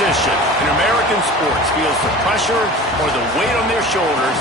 position in American sports feels the pressure or the weight on their shoulders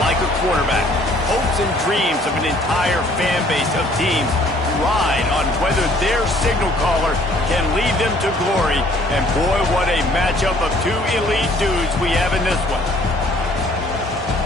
like a quarterback. Hopes and dreams of an entire fan base of teams ride on whether their signal caller can lead them to glory. And boy, what a matchup of two elite dudes we have in this one.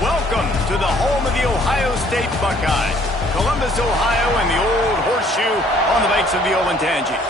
Welcome to the home of the Ohio State Buckeyes, Columbus, Ohio, and the old horseshoe on the banks of the Olentangy.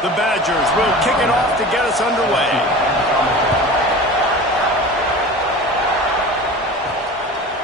The Badgers will kick it off to get us underway.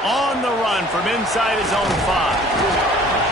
On the run from inside his own 5.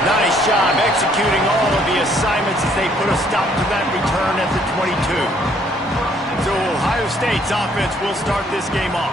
Nice job executing all of the assignments as they put a stop to that return at the 22. So Ohio State's offense will start this game off.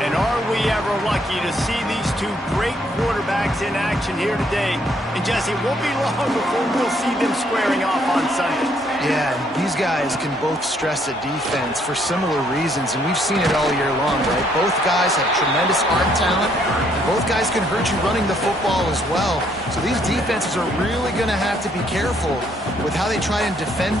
And are we ever lucky to see these two great quarterbacks in action here today? And Jesse, it won't be long before we'll see them squaring off on Sunday. Yeah, and these guys can both stress a defense for similar reasons, and we've seen it all year long, right? Both guys have tremendous arm talent, and both guys can hurt you running the football as well. So these defenses are really going to have to be careful with how they try and defend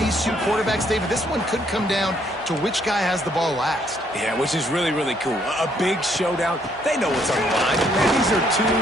these two quarterbacks, David. This one could come down to which guy has the ball last. Yeah, which is really, really cool. A big showdown. They know what's on the line. Man, these are two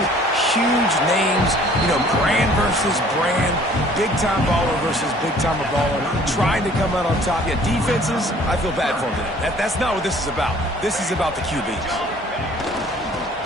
huge names, you know, brand versus brand, big-time baller versus big-time baller, trying to come out on top. Yeah, defenses, I feel bad for them today. That's not what this is about. This is about the QBs.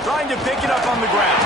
Trying to pick it up on the ground.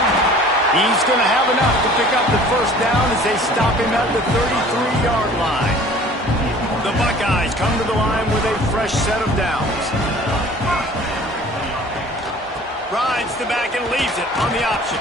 He's going to have enough to pick up the first down as they stop him at the 33-yard line. The Buckeyes come to the line with a fresh set of downs. Rides the back and leaves it on the option.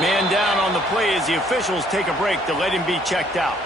Man down on the play as the officials take a break to let him be checked out.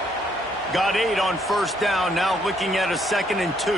Got 8 on first down, now looking at a 2nd and 2.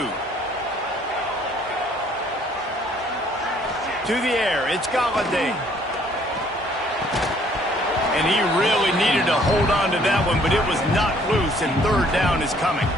To the air, it's Galladay. And he really needed to hold on to that one, but it was not loose, and 3rd down is coming.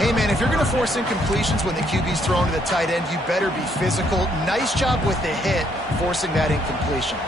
Hey, man, if you're going to force incompletions when the QB's thrown to the tight end, you better be physical. Nice job with the hit, forcing that incompletion.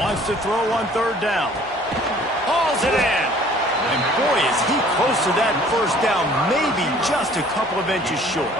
Wants to throw on 3rd down. Hauls it in. And boy, is he close to that first down, maybe just a couple of inches short.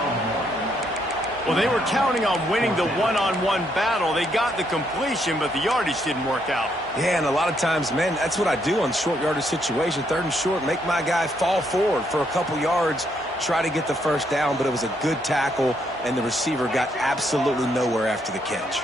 Well, they were counting on winning the one-on-one battle. They got the completion, but the yardage didn't work out. Yeah, and a lot of times, man, that's what I do on short yardage situation. 3rd and short, make my guy fall forward for a couple yards, try to get the first down, but it was a good tackle, and the receiver got absolutely nowhere after the catch.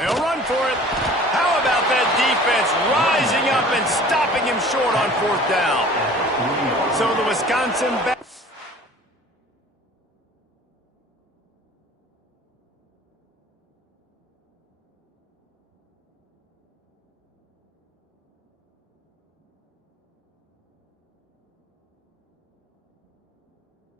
They'll run for it. How about that defense rising up and stopping him short on 4th down? So the Wisconsin back.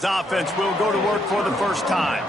His offense will go to work for the first time.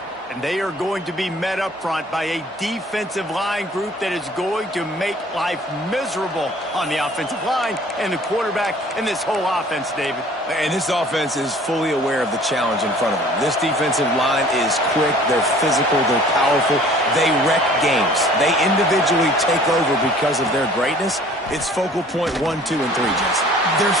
And they are going to be met up front by a defensive line group that is going to make life miserable on the offensive line and the quarterback and this whole offense, David. And this offense is fully aware of the challenge in front of them. This defensive line is quick, they're physical, they're powerful, they wreck games. They individually take over because of their greatness. It's focal point 1, 2, and 3, Jesse. They're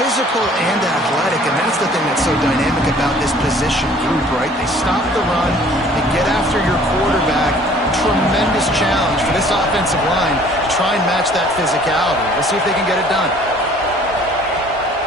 physical and athletic, and that's the thing that's so dynamic about this position group, right? They stop the run, they get after your quarterback. Tremendous challenge for this offensive line to try and match that physicality. We'll see if they can get it done.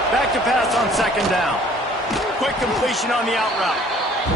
Back to pass on second down. Quick completion on the out route.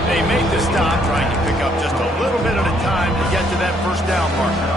They make the stop, trying to pick up just a little bit at a time to get to that first down marker.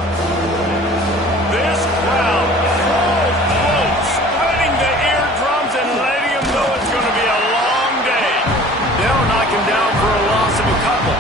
This crowd spreading the eardrums and letting them know it's going to be a long day. They'll knock him down for a loss of a couple.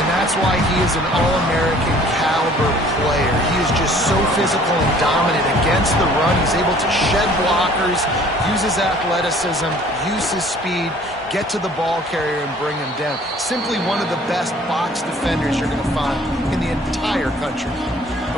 And that's why he is an All-American caliber player. He is just so physical and dominant against the run. He's able to shed blockers, use his athleticism, use his speed, get to the ball carrier and bring him down. Simply one of the best box defenders you're going to find in the entire country.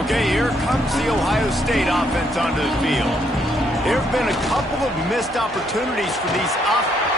Okay, here comes the Ohio State offense onto the field. There have been a couple of missed opportunities for these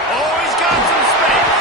Oh, he's got some space.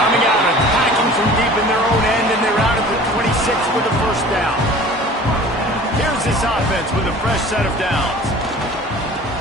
Coming out, attacking from deep in their own end, and they're out at the 26 with a first down. Here's this offense with a fresh set of downs.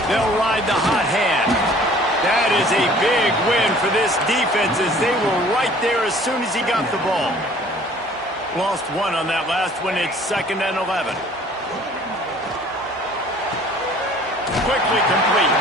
They'll ride the hot hand. That is a big win for this defense as they were right there as soon as he got the ball. Lost one on that last one. It's 2nd and 11. Quickly complete.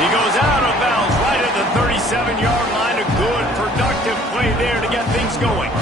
He goes out of bounds right at the 37-yard line. A good, productive play there to get things going.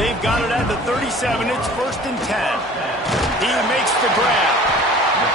They've got it at the 37. It's 1st and 10. He makes the grab.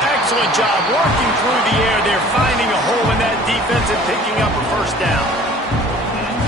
Excellent job working through the air. They're finding a hole in that defense and picking up a first down.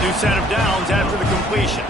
New set of downs after the completion.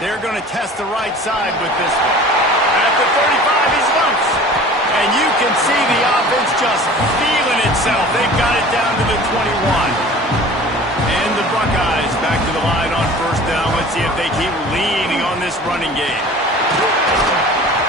They're going to test the right side with this one. At the 35, he's loose. And you can see the offense just feeling itself. They've got it down to the 21. And the Buckeyes back to the line on first down. Let's see if they keep leaning on this running game.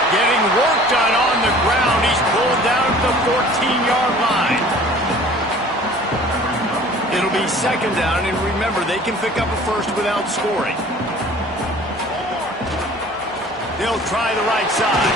Getting work done on the ground. He's pulled down at the 14-yard line. It'll be 2nd down, and remember, they can pick up a first without scoring. They'll try the right side.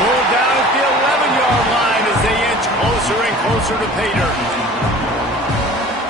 Pulled down at the 11-yard line as they inch closer and closer to pay dirt.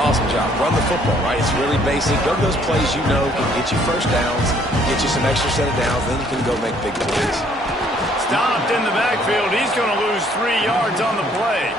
Awesome job. Run the football, right? It's really basic. Go to those plays you know can get you first downs, get you some extra set of downs, then you can go make big plays. Stopped in the backfield. He's going to lose 3 yards on the play.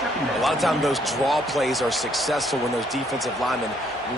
A lot of times those draw plays are successful when those defensive linemen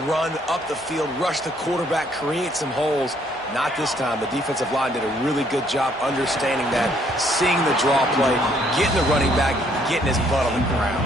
run up the field, rush the quarterback, create some holes. Not this time. The defensive line did a really good job understanding that, seeing the draw play, getting the running back, getting his butt on the ground.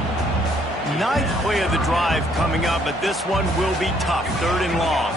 9th play of the drive coming up, but this one will be tough. 3rd and long.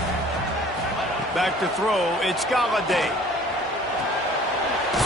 Back to throw. It's Galladay.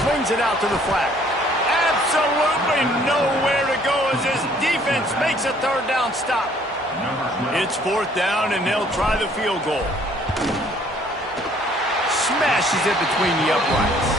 Swings it out to the flat. Absolutely nowhere to go as his defense makes a 3rd down stop. It's 4th down, and they'll try the field goal. Smashes it between the uprights.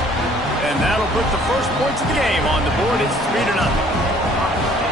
And that'll put the first points of the game on the board. It's 3-0.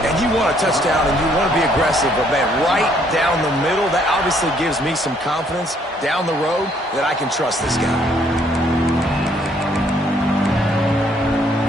And you want a touchdown and you want to be aggressive, but man, right down the middle, that obviously gives me some confidence down the road that I can trust this guy.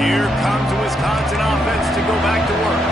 Here comes the Wisconsin offense to go back to work.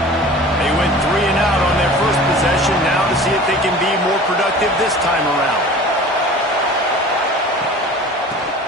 They went 3 and out on their first possession, now to see if they can be more productive this time around.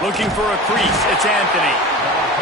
Looking for a crease, it's Anthony.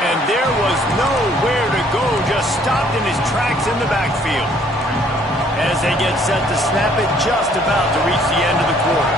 And there was nowhere to go, just stopped in his tracks in the backfield. As they get set to snap it, just about to reach the end of the quarter.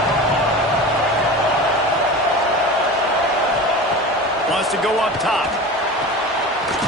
Wants to go up top.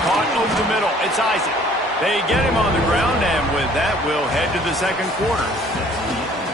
Caught over the middle, it's Isaac. They get him on the ground, and with that, we'll head to the second quarter.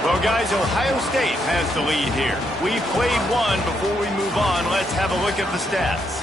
Well, guys, Ohio State has the lead here. We've played one. Before we move on, let's have a look at the stats.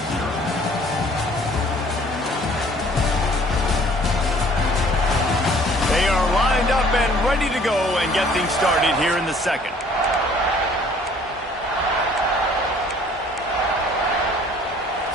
They are lined up and ready to go and get things started here in the second.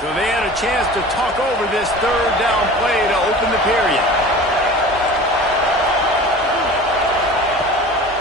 So they had a chance to talk over this 3rd down play to open the period.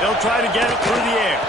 They'll try to get it through the air.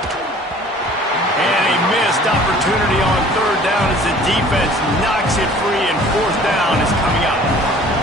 And a missed opportunity on 3rd down as the defense knocks it free, and 4th down is coming up.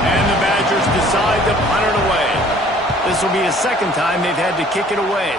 And the Badgers decide to punt it away. This will be the 2nd time they've had to kick it away.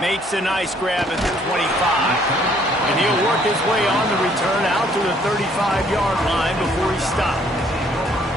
Makes a nice grab at the 25. And he'll work his way on the return out to the 35-yard line before he stopped.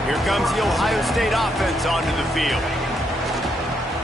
Here comes the Ohio State offense onto the field.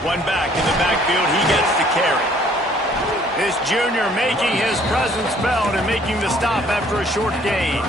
One back in the backfield. He gets the carry. This junior making his presence felt and making the stop after a short gain.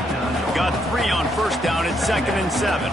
Got 3 on first down at 2nd and 7.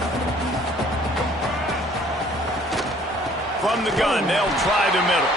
From the gun, they'll try the middle.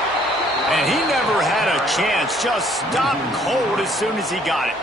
And he never had a chance. Just stopped cold as soon as he got it.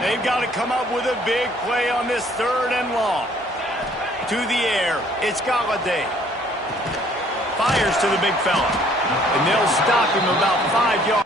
They've got to come up with a big play on this 3rd and long. To the air, it's Galladay. Fires to the big fella. And they'll stop him about 5 yards.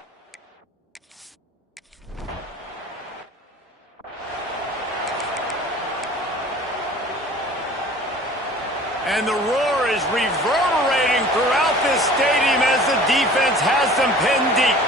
And the roar is reverberating throughout this stadium as the defense has them pinned deep.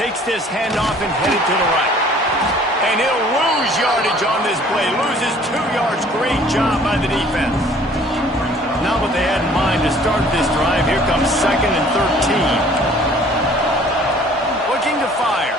Takes this handoff and headed to the right. And he'll lose yardage on this play. Loses 2 yards. Great job by the defense. Not what they had in mind to start this drive. Here comes 2nd and 13. Looking to fire.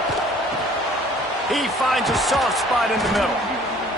He finds a soft spot in the middle.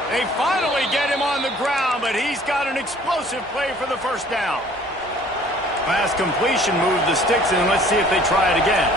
They finally get him on the ground, but he's got an explosive play for the first down. Pass completion, move the sticks, and let's see if they try it again.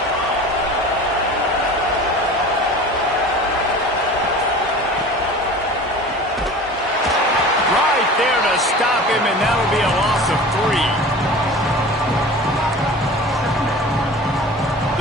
Right there to stop him, and that'll be a loss of 3.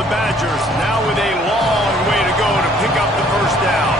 The Badgers now with a long way to go to pick up the first down.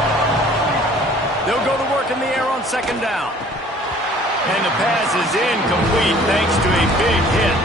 They'll go to work in the air on 2nd down. And the pass is incomplete thanks to a big hit.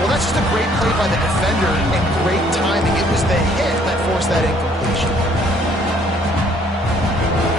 Well, that's just a great play by the defender and great timing. It was the hit that forced that incompletion.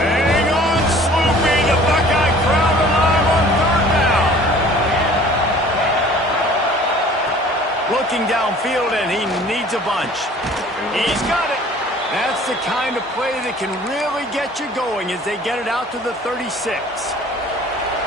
Hang on, Sloopy. The Buckeye crowd alive on 3rd down. Looking downfield, and he needs a bunch. He's got it. That's the kind of play that can really get you going as they get it out to the 36.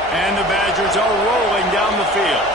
And the Badgers are rolling down the field.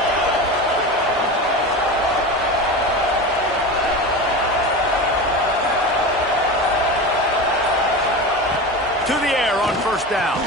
To the air on 1st down.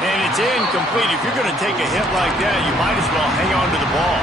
And it's incomplete. If you're going to take a hit like that, you might as well hang on to the ball.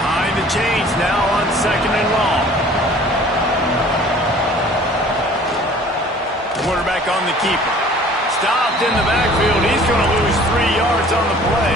Behind the chains now on 2nd and long. Quarterback on the keeper. Stopped in the backfield. He's going to lose 3 yards on the play.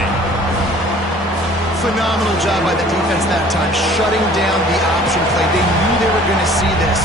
Phenomenal job by the defense that time, shutting down the option play. They knew they were going to see this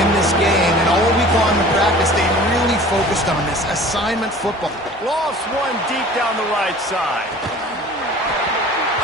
in this game, and all week long in practice, they really focused on this assignment football. Lost one deep down the right side.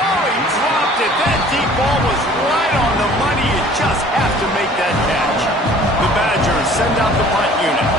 Oh, he dropped it. That deep ball was right on the money. You just have to make that catch. The Badgers send out the punt unit.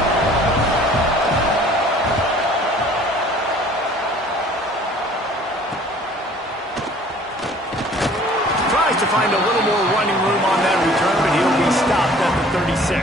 Tries to find a little more running room on that return, but he'll be stopped at the 36.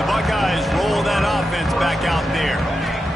The Buckeyes roll that offense back out there.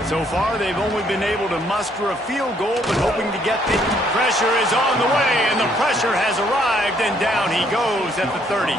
So far, they've only been able to muster a field goal, but hoping to get the pressure is on the way, and the pressure has arrived, and down he goes at the 30.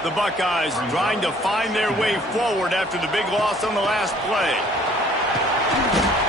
The Buckeyes trying to find their way forward after the big loss on the last play.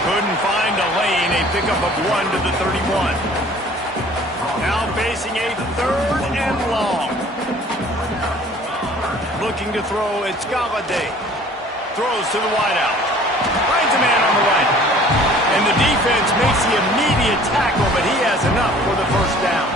Couldn't find a lane, a pickup of 1 to the 31. Now facing a 3rd and long. Looking to throw, it's Galladay. Throws to the wideout. Finds a man on the right. And the defense makes the immediate tackle, but he has enough for the first down.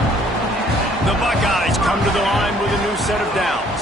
The Buckeyes come to the line with a new set of downs.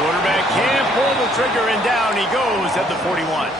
Quarterback can't pull the trigger, and down he goes at the 41.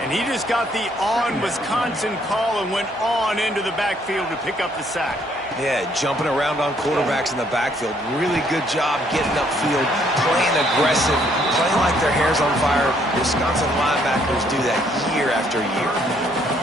And he just got the on-Wisconsin call and went on into the backfield to pick up the sack. Yeah, jumping around on quarterbacks in the backfield. Really good job getting upfield, playing aggressive, playing like their hair's on fire. Wisconsin linebackers do that year after year.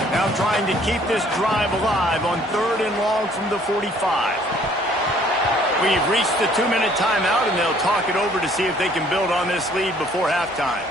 Now trying to keep this drive alive on 3rd and long from the 45. We've reached the 2-minute timeout, and they'll talk it over to see if they can build on this lead before halftime.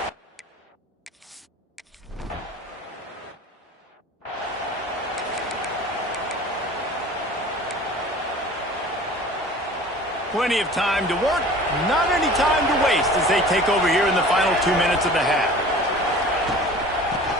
Plenty of time to work, not any time to waste as they take over here in the final 2 minutes of the half.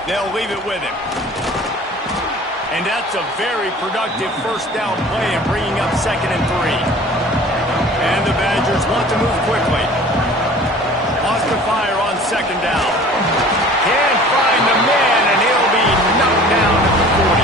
They'll leave it with him. And that's a very productive first down play in bringing up 2nd and 3. And the Badgers want to move quickly. Wants to fire on 2nd down. Can't find the man, and he'll be knocked down at the 40.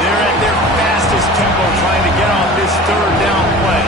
They're at their fastest tempo trying to get off this 3rd down play.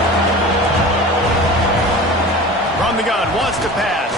From the gun, wants to pass.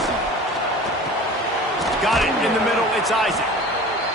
Got it in the middle, it's Isaac.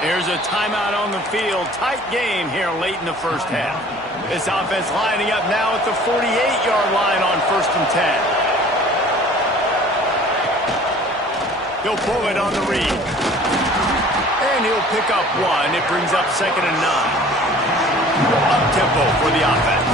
There's a timeout on the field. Tight game here late in the first half. This offense lining up now at the 48-yard line on 1st and 10. He'll pull it on the read. And he'll pick up 1. It brings up 2nd and 9. Up-tempo for the offense.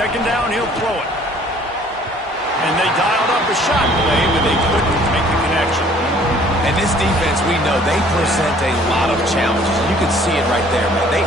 2nd down, he'll throw it. And they dialed up a shot play, but they couldn't make the connection. And this defense, we know, they present a lot of challenges. You can see it right there, man. They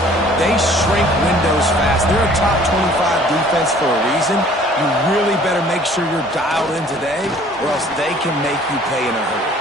shrink windows fast. They're a top 25 defense for a reason. You really better make sure you're dialed in today, or else they can make you pay in a hurry.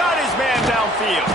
Got his man downfield.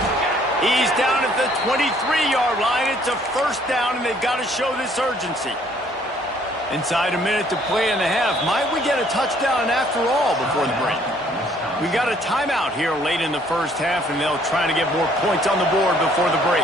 He's down at the 23-yard line. It's a 1st down, and they've got to show this urgency. Inside a minute to play in the half. Might we get a touchdown after all before the break? We got a timeout here late in the first half, and they'll try to get more points on the board before the break.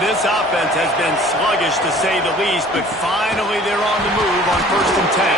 This offense has been sluggish to say the least, but finally they're on the move on 1st and 10.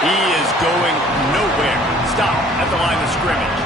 He is going nowhere. Stop at the line of scrimmage.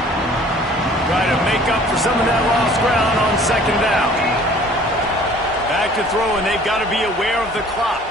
Try to make up for some of that lost ground on 2nd down. Back to throw, and they've got to be aware of the clock.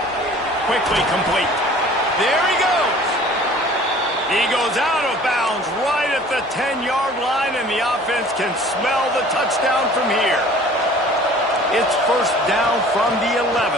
Quickly complete. There he goes. He goes out of bounds right at the 10-yard line, and the offense can smell the touchdown from here. It's 1st down from the 11.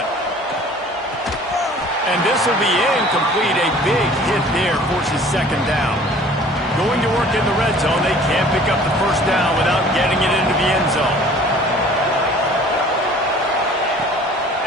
And this will be incomplete. A big hit there forces 2nd down. Going to work in the red zone. They can't pick up the 1st down without getting it into the end zone.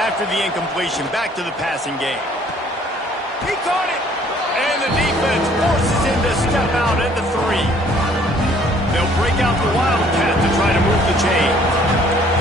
After the incompletion, back to the passing game. He caught it! And the defense forces him to step out at the 3. They'll break out the Wildcat to try to move the chain.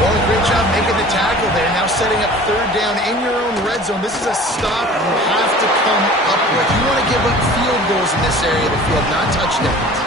Well, great job making the tackle there. Now setting up 3rd down in your own red zone. This is a stop you have to come up with. You want to give up field goals in this area of the field, not touchdowns.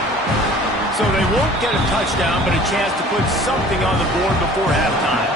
So they won't get a touchdown, but a chance to put something on the board before halftime.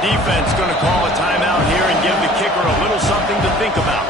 Defense going to call a timeout here and give the kicker a little something to think about.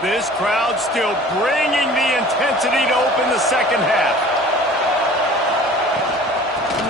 This crowd still bringing the intensity to open the 2nd half.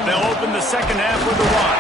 They'll open the 2nd half with a run.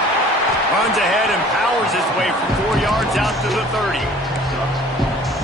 Runs ahead and powers his way from 4 yards out to the 30.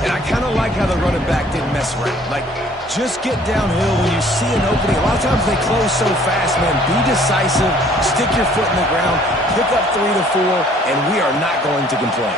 And I kind of like how the running back didn't mess around. Like, just get downhill when you see an opening. A lot of times they close so fast, man. Be decisive, stick your foot in the ground, pick up 3 to 4, and we are not going to complain.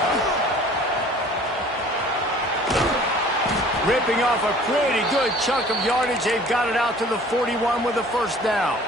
Ripping off a pretty good chunk of yardage. They've got it out to the 41 with a 1st down.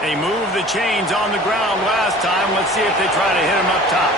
They moved the chains on the ground last time. Let's see if they try to hit him up top.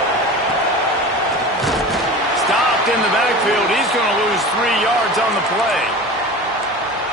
Stopped in the backfield. He's going to lose 3 yards on the play.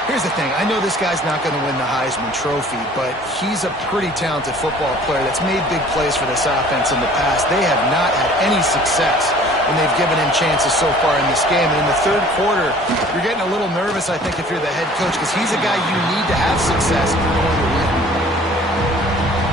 Here's the thing. I know this guy's not going to win the Heisman Trophy, but he's a pretty talented football player that's made big plays for this offense in the past. They have not had any success when they've given him chances so far in this game. And in the 3rd quarter, you're getting a little nervous, I think, if you're the head coach, because he's a guy you need to have success if you're going to win.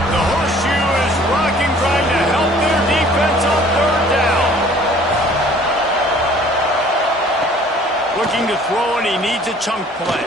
The horseshoe is rocking, trying to help their defense on 3rd down. Looking to throw, and he needs a chunk play.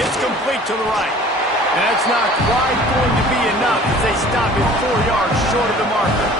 It's complete to the right. And that's not quite going to be enough as they stop him 4 yards short of the marker.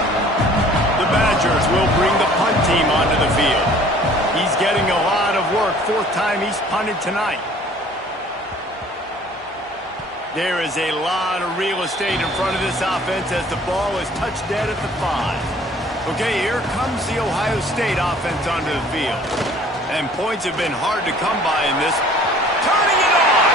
The Badgers will bring the punt team onto the field. He's getting a lot of work. 4th time he's punted tonight. There is a lot of real estate in front of this offense as the ball is touched dead at the 5. Okay, here comes the Ohio State offense onto the field. And points have been hard to come by in this. Turning it on!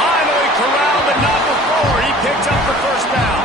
Finally corralled, but not before. He picks up the first down.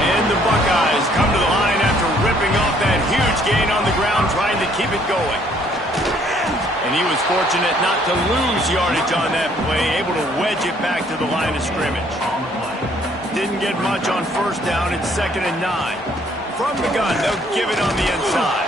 And the Buckeyes come to the line after ripping off that huge gain on the ground, trying to keep it going. And he was fortunate not to lose yardage on that play, able to wedge it back to the line of scrimmage. Didn't get much on first down. It's 2nd and 9. From the gun, they'll give it on the inside.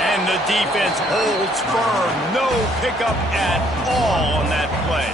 And the defense holds firm. No pickup at all on that play.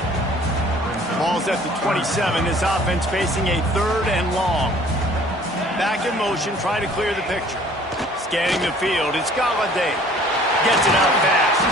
Ball's at the 27. This offense facing a 3rd and long. Back in motion, trying to clear the picture. Scanning the field, it's Galladay. Gets it out fast.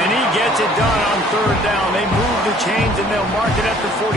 And he gets it done on 3rd down. They move the chains and they'll mark it at the 44.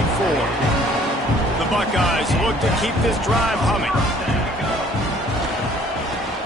The Buckeyes look to keep this drive humming.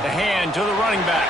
The hand to the running back.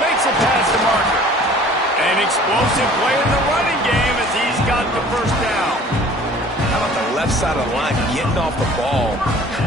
Makes it past the marker. An explosive play in the running game as he's got the first down. How about the left side of the line getting off the ball,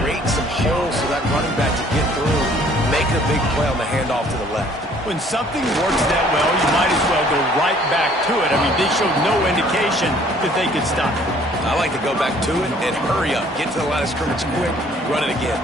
creating some holes for that running back to get through, making a big play on the handoff to the left. When something works that well, you might as well go right back to it. I mean, they showed no indication that they could stop it. I like to go back to it and hurry up. Get to the line of scrimmage quick, run it again.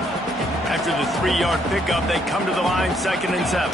After the 3-yard pickup, they come to the line 2nd and 7.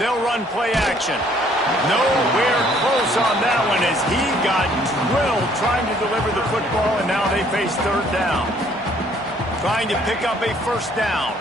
They'll run play action. Nowhere close on that one as he got drilled trying to deliver the football, and now they face 3rd down. Trying to pick up a first down.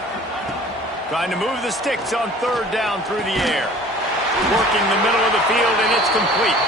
Trying to move the sticks on 3rd down through the air. Working the middle of the field, and it's complete.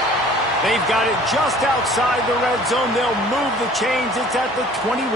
They've got it just outside the red zone. They'll move the chains. It's at the 21.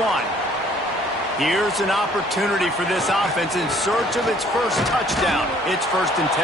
Here's an opportunity for this offense in search of its first touchdown. It's 1st and 10.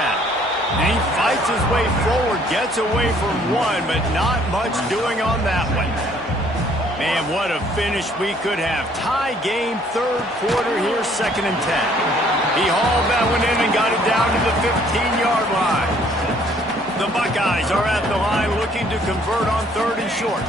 And he fights his way forward, gets away from one, but not much doing on that one. Man, what a finish we could have. Tie game, 3rd quarter here, 2nd and 10. He hauled that one in and got it down to the 15-yard line. The Buckeyes are at the line looking to convert on 3rd and short.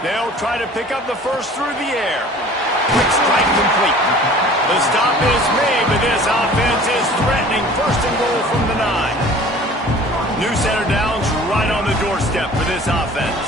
They'll try to pick up the first through the air. Quick strike complete. The stop is made, but this offense is threatening. 1st and goal from the 9. New center down's right on the doorstep for this offense.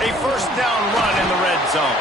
A first down run in the red zone.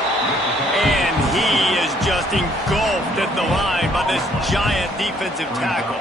And he is just engulfed at the line by this giant defensive tackle.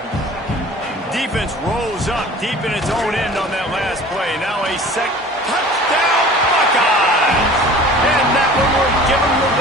Defense rolls up deep in its own end on that last play. Now a touchdown Buckeyes! And that one will give them the...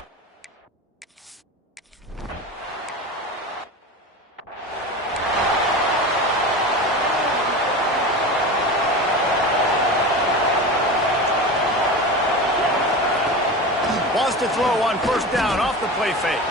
Wants to throw on 1st down off the play fake.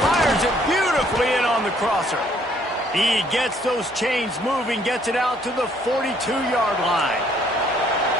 Fires it beautifully in on the crosser. He gets those chains moving, gets it out to the 42-yard line.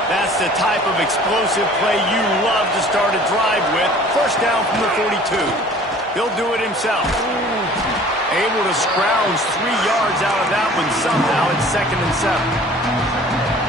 That's the type of explosive play you love to start a drive with. 1st down from the 42. He'll do it himself. Able to scrounge 3 yards out of that one somehow. It's 2nd and 7.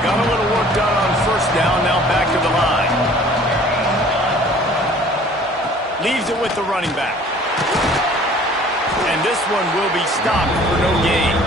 Got a little work done on 1st down, now back to the line. Leaves it with the running back. And this one will be stopped for no gain.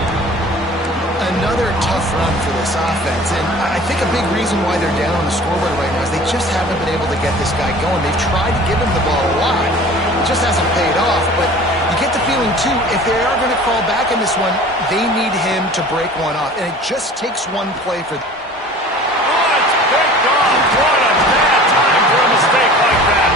Another tough run for this offense, and I think a big reason why they're down on the scoreboard right now is they just haven't been able to get this guy going. They've tried to give him the ball a lot. It just hasn't paid off, but you get the feeling, too, if they are going to crawl back in this one, they need him to break one off, and it just takes one play for... Oh, it's picked off. What a bad time for a mistake like that.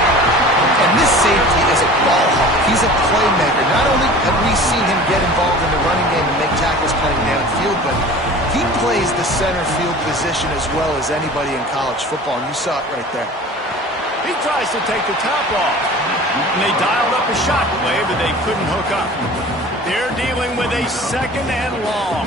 And this safety is a ball hawk. He's a playmaker. Not only have we seen him get involved in the running game and make tackles playing downfield, but he plays the center field position as well as anybody in college football, and you saw it right there. He tries to take the top off. And they dialed up a shot play, but they couldn't hook up. They're dealing with a 2nd and long.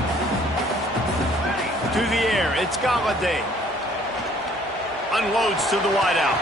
To the air, it's Galladay. Unloads to the wideout.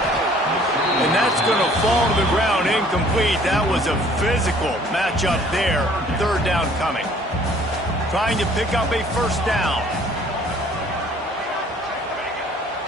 And that's going to fall to the ground incomplete. That was a physical matchup there. 3rd down coming. Trying to pick up a 1st down.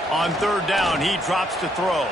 On 3rd down, he drops to throw.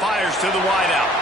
Fires to the wideout.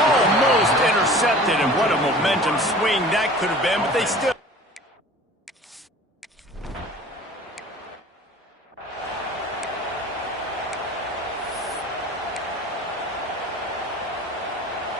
Almost intercepted, and what a momentum swing that could have been, but they still...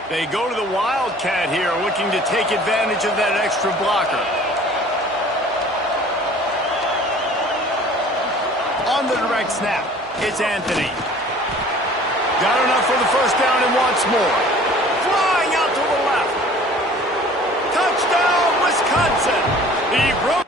They go to the Wildcat here, looking to take advantage of that extra blocker. On the direct snap, it's Anthony. Got enough for the first down and wants more. Flying out to the left. Touchdown, Wisconsin. He broke.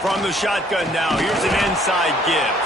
From the shotgun now, here's an inside give.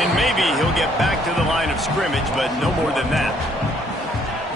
And maybe he'll get back to the line of scrimmage, but no more than that.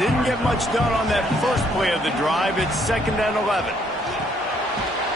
Didn't get much done on that first play of the drive. It's 2nd and 11.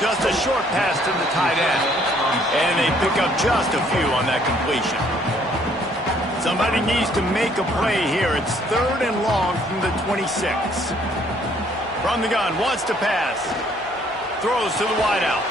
Just a short pass to the tight end. And they pick up just a few on that completion. Somebody needs to make a play here. It's 3rd and long from the 26. From the gun, wants to pass. Throws to the wideout.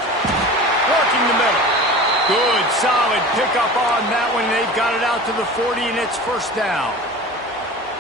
Working the middle. Good, solid pickup on that one. They've got it out to the 40, and it's first down.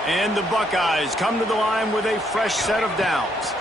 And the Buckeyes come to the line with a fresh set of downs.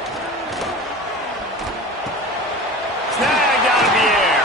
Snagged out of the air.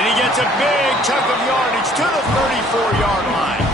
And he gets a big chunk of yardage to the 34-yard line.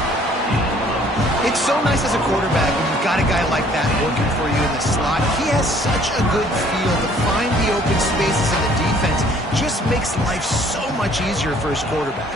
It's so nice as a quarterback when you've got a guy like that working for you in the slot. He has such a good feel to find the open spaces in the defense. Just makes life so much easier for his quarterback.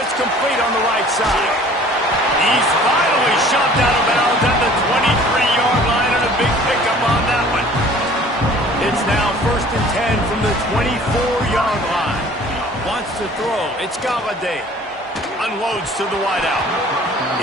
It's complete on the right side. He's finally shoved out of bounds at the 23-yard line, and a big pickup on that one. It's now 1st and 10 from the 24-yard line. Wants to throw. It's Galladay. Unloads to the wideout.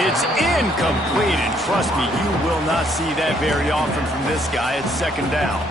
It's incomplete, and trust me, you will not see that very often from this guy. It's 2nd down.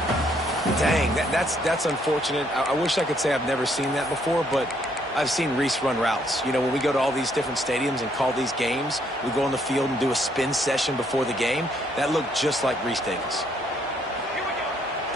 Dang, that's unfortunate. I wish I could say I've never seen that before, but I've seen Reese run routes. You know, when we go to all these different stadiums and call these games, we go on the field and do a spin session before the game. That looked just like Reese Davis.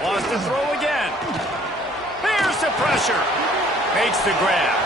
Wants to throw again. Here's the pressure. Makes the grab.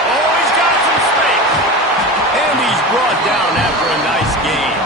Oh, he's got some space. And he's brought down after a nice gain.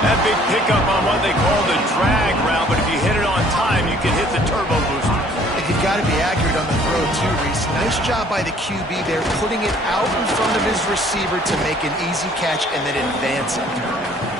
That big pickup on what they call the drag route, but if you hit it on time, you can hit the turbo booster. And you've got to be accurate on the throw, too, Reese. Nice job by the QB there, putting it out in front of his receiver to make an easy catch and then advance it.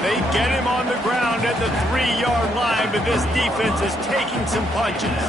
They get him on the ground at the 3-yard line, but this defense is taking some punches.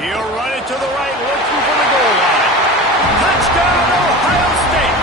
He'll run it to the right, looking for the goal line. Touchdown, Ohio State!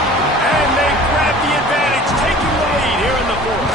And they grab the advantage, taking the lead here in the 4th.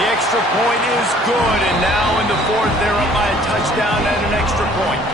The extra point is good, and now in the 4th, they're up by a touchdown and an extra point.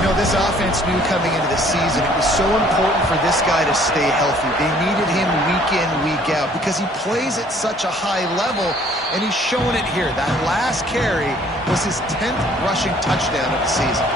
You know, this offense knew coming into the season it was so important for this guy to stay healthy. They needed him week in, week out because he plays at such a high level, and he's showing it here. That last carry was his 10th rushing touchdown of the season.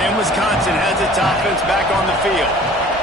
And Wisconsin has its offense back on the field.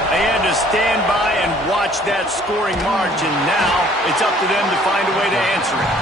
They had to stand by and watch that scoring march, and now it's up to them to find a way to answer it.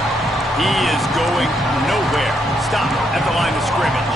He is going nowhere. Stop at the line of scrimmage.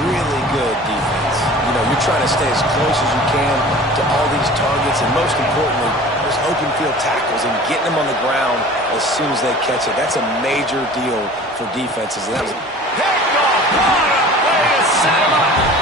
Really good defense. You know, you're trying to stay as close as you can to all these targets, and most importantly, those open field tackles and getting them on the ground as soon as they catch it. That's a major deal for defenses. And that was picked off. What a way to set him up.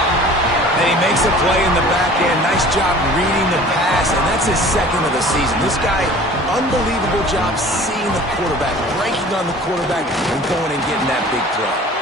And he makes a play in the back end. Nice job reading the pass, and that's his 2nd of the season. This guy, unbelievable job seeing the quarterback, breaking on the quarterback, and going and getting that big play.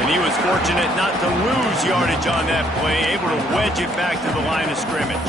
And he was fortunate not to lose yardage on that play, able to wedge it back to the line of scrimmage.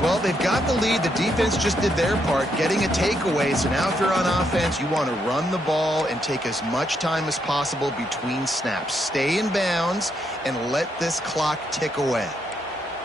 Well, they've got the lead. The defense just did their part, getting a takeaway. So now if you're on offense, you want to run the ball and take as much time as possible between snaps. Stay in bounds and let this clock tick away.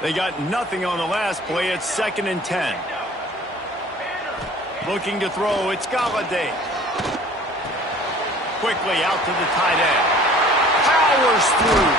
They got nothing on the last play. It's 2nd and 10. Looking to throw. It's Galladay. Quickly out to the tight end. Powers through.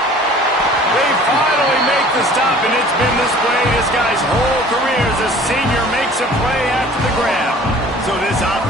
They finally make the stop, and it's been this way this guy's whole career as a senior makes a play after the grab. So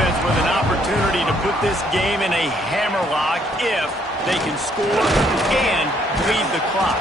defense with an opportunity to put this game in a hammerlock if they can score and lead the clock.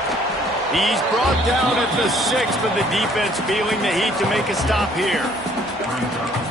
He's brought down at the 6, but the defense feeling the heat to make a stop here.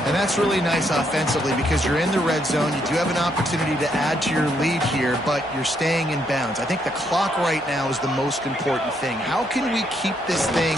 And that's really nice offensively because you're in the red zone. You do have an opportunity to add to your lead here, but you're staying in bounds. I think the clock right now is the most important thing. How can we keep this thing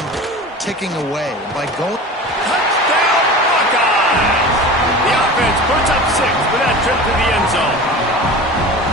ticking away? By going... Touchdown, Buckeyes! The offense puts up 6 for that trip to the end zone.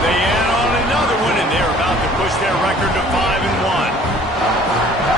They add on another one, and they're about to push their record to 5-1.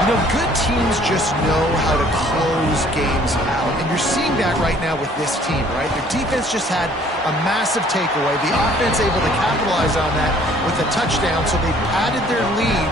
You know, good teams just know how to close games out. And you're seeing that right now with this team, right? Their defense just had a massive takeaway. The offense able to capitalize on that with a touchdown, so they padded their lead.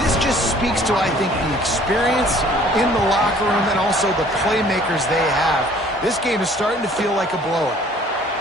This just speaks to, I think, the experience in the locker room and also the playmakers they have. This game is starting to feel like a blowout.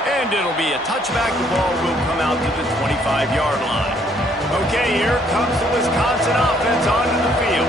And it'll be a touchback. The ball will come out to the 25-yard line. Okay, here comes the Wisconsin offense onto the field.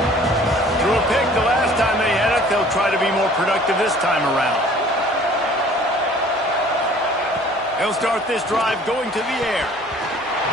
Threw a pick the last time they had it. They'll try to be more productive this time around. They'll start this drive going to the air.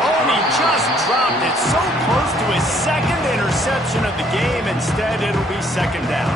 Oh, and he just dropped it so close to his second interception of the game. Instead, it'll be second down.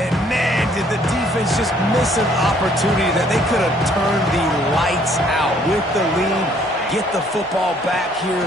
And man, did the defense just miss an opportunity that they could have turned the lights out with the lead. Get the football back here.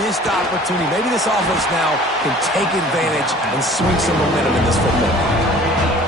Missed opportunity. Maybe this offense now can take advantage and swing some momentum in this football.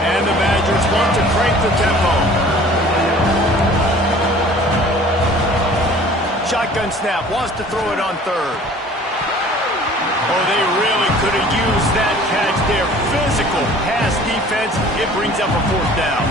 And the Badgers want to crank the tempo. Shotgun snap. Wants to throw it on third. Oh, they really could have used that catch there. Physical pass defense. It brings up a fourth down.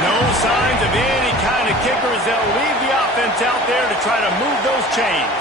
No signs of any kind of kickers. They'll leave the offense out there to try to move those chains.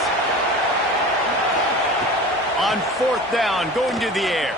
On fourth down, going to the air.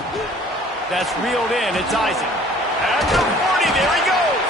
That's reeled in. It's Isaac. At the 40, there he goes.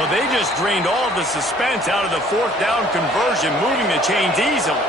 Well, they just drained all of the suspense out of the fourth down conversion, moving the chains easily.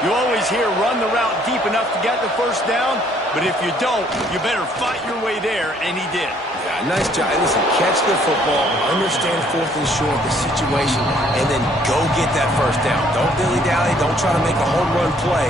You always hear run the route deep enough to get the first down, but if you don't, you better fight your way there, and he did. Yeah, nice job. Listen, catch the football, understand fourth and short, the situation, and then go get that first down. Don't dilly-dally. Don't try to make a home run play.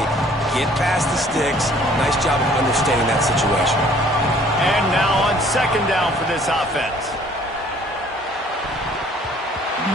Get past the sticks. Nice job of understanding that situation. And now on second down for this offense.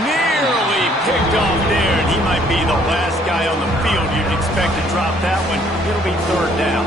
Nearly picked off there, and he might be the last guy on the field you'd expect to drop that one. It'll be third down.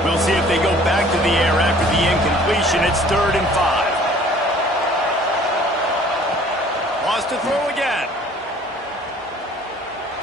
We'll see if they go back to the air after the incompletion. It's 3rd and 5. Wants to throw again.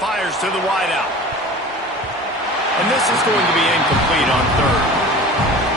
Fires to the wideout. And this is going to be incomplete on third.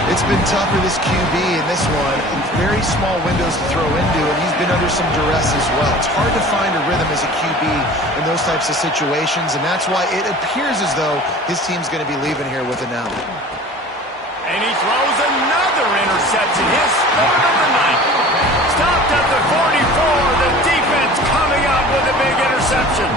It's been tough for this QB in this one. Very small windows to throw into, and he's been under some duress as well. It's hard to find a rhythm as a QB in those types of situations, and that's why it appears as though his team's going to be leaving here with an L. And he throws another interception. His 3rd of the night. Stopped at the 44. The defense coming up with a big interception.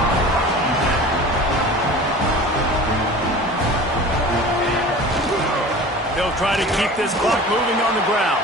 They'll try to keep this clock moving on the ground.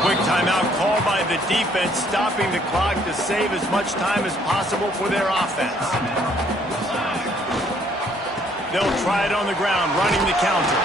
Quick timeout called by the defense, stopping the clock to save as much time as possible for their offense. They'll try it on the ground, running the counter.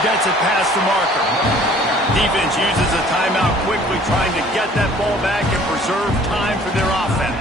Gets it past the marker. Defense uses a timeout quickly, trying to get that ball back and preserve time for their offense.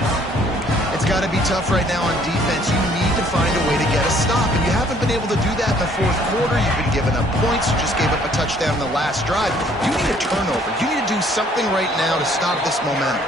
It's got to be tough right now on defense. You need to find a way to get a stop, and you haven't been able to do that in the fourth quarter. You've been giving up points. You just gave up a touchdown in the last drive. You need a turnover. You need to do something right now to stop this momentum.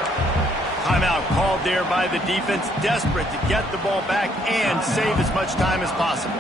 Timeout called there by the defense, desperate to get the ball back and save as much time as possible.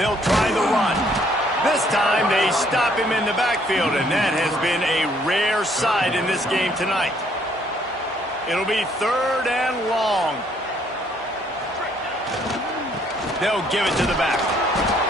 They'll try the run. This time they stop him in the backfield, and that has been a rare sight in this game tonight. It'll be 3rd and long. They'll give it to the back.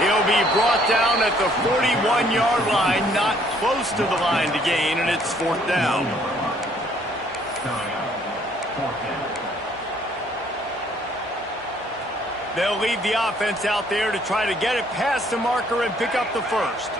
He'll be brought down at the 41-yard line, not close to the line to gain, and it's 4th down. They'll leave the offense out there to try to get it past the marker and pick up the first.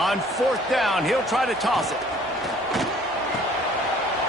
On 4th down, he'll try to toss it.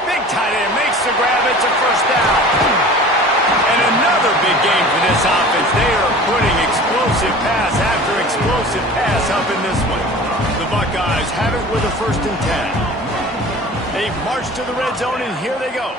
Big tight end makes the grab. It's a 1st down. And another big game for this offense. They are putting explosive pass after explosive pass up in this one. The Buckeyes have it with a 1st and 10. They've marched to the red zone, and here they go.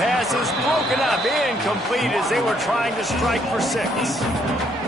Pass is broken up, incomplete as they were trying to strike for 6.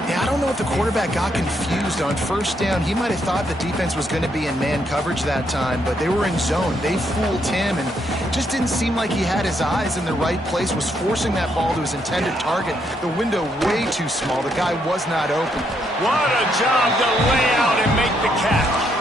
Yeah, I don't know if the quarterback got confused on 1st down. He might have thought the defense was going to be in man coverage that time, but they were in zone. They fooled him and just didn't seem like he had his eyes in the right place, was forcing that ball to his intended target. The window way too small. The guy was not open. What a job to lay out and make the catch.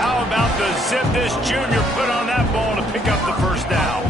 How about the zip this junior put on that ball to pick up the 1st down?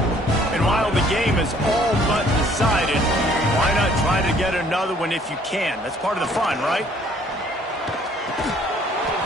And while the game is all but decided, why not try to get another one if you can? That's part of the fun, right?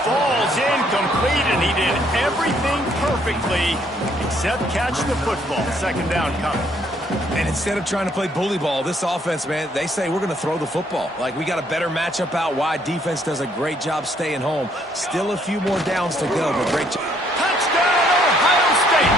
Falls incomplete, and he did everything perfectly except catch the football. 2nd down coming. And instead of trying to play bully ball, this offense, man, they say we're going to throw the football. Like, we got a better matchup out wide. Defense does a great job staying home. Still a few more downs to go, but great job. Touchdown, Ohio State!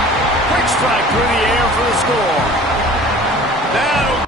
Quick strike through the air for the score. That'll...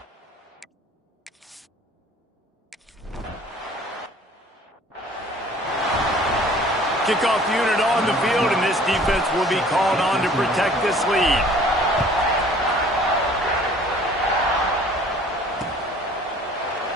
Kickoff unit on the field, and this defense will be called on to protect this lead.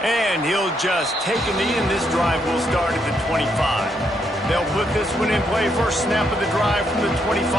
And he'll just take a knee, and this drive will start at the 25. They'll put this one in play. 1st snap of the drive from the 25.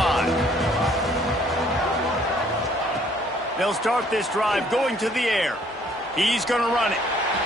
They'll start this drive going to the air. He's going to run it.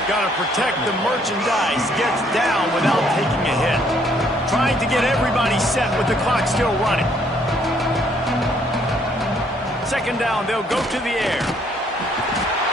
Got to protect the merchandise. Gets down without taking a hit. Trying to get everybody set with the clock still running. 2nd down, they'll go to the air.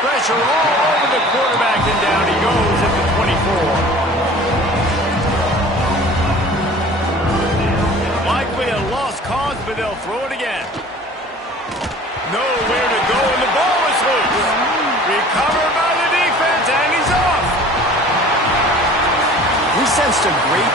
Pressure all over the quarterback, and down he goes at the 24. Likely a lost cause, but they'll throw it again. Nowhere to go, and the ball is loose. Recovered by the defense, and he's off. We sensed a great